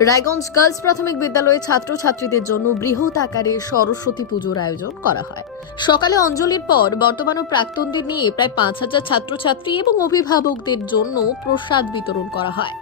Raiganj girls প্রাথমিক বিদ্যালয়ে ছাত্রছাত্রীদের জন্য বৃহৎ আকারে সরস্বতী পুজোর আয়োজন করা হয়। সকালে অঞ্জলির পর বর্তমান ও প্রাক্তনদের নিয়ে প্রায় 5,000 ছাত্রছাত্রী এবং অভিভাবকদের জন্য প্রসাদ বিতরণ করা হয়।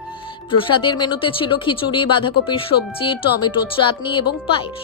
প্রসাদের মেনুতে ছিল খিচুড়ি, বাঁধাকপির সবজি, টমেটো চাটনি এবং পায়েস।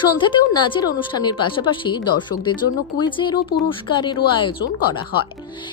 সন্ধ্যাতেও নাচের অনুষ্ঠানের পাশাপাশি দর্শকদের জন্য কুইজের ও পুরস্কারেরও আয়োজন করা হয়।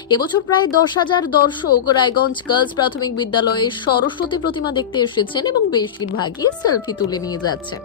এবছর প্রায় 10,000 দর্শক রায়গঞ্জ গার্লস প্রাথমিক বিদ্যালয়ে সরস্বতী প্রতিমা দেখতে এসেছেন এবং বেশিরভাগই সেলফি তুলে নিয়ে যাচ্ছেন।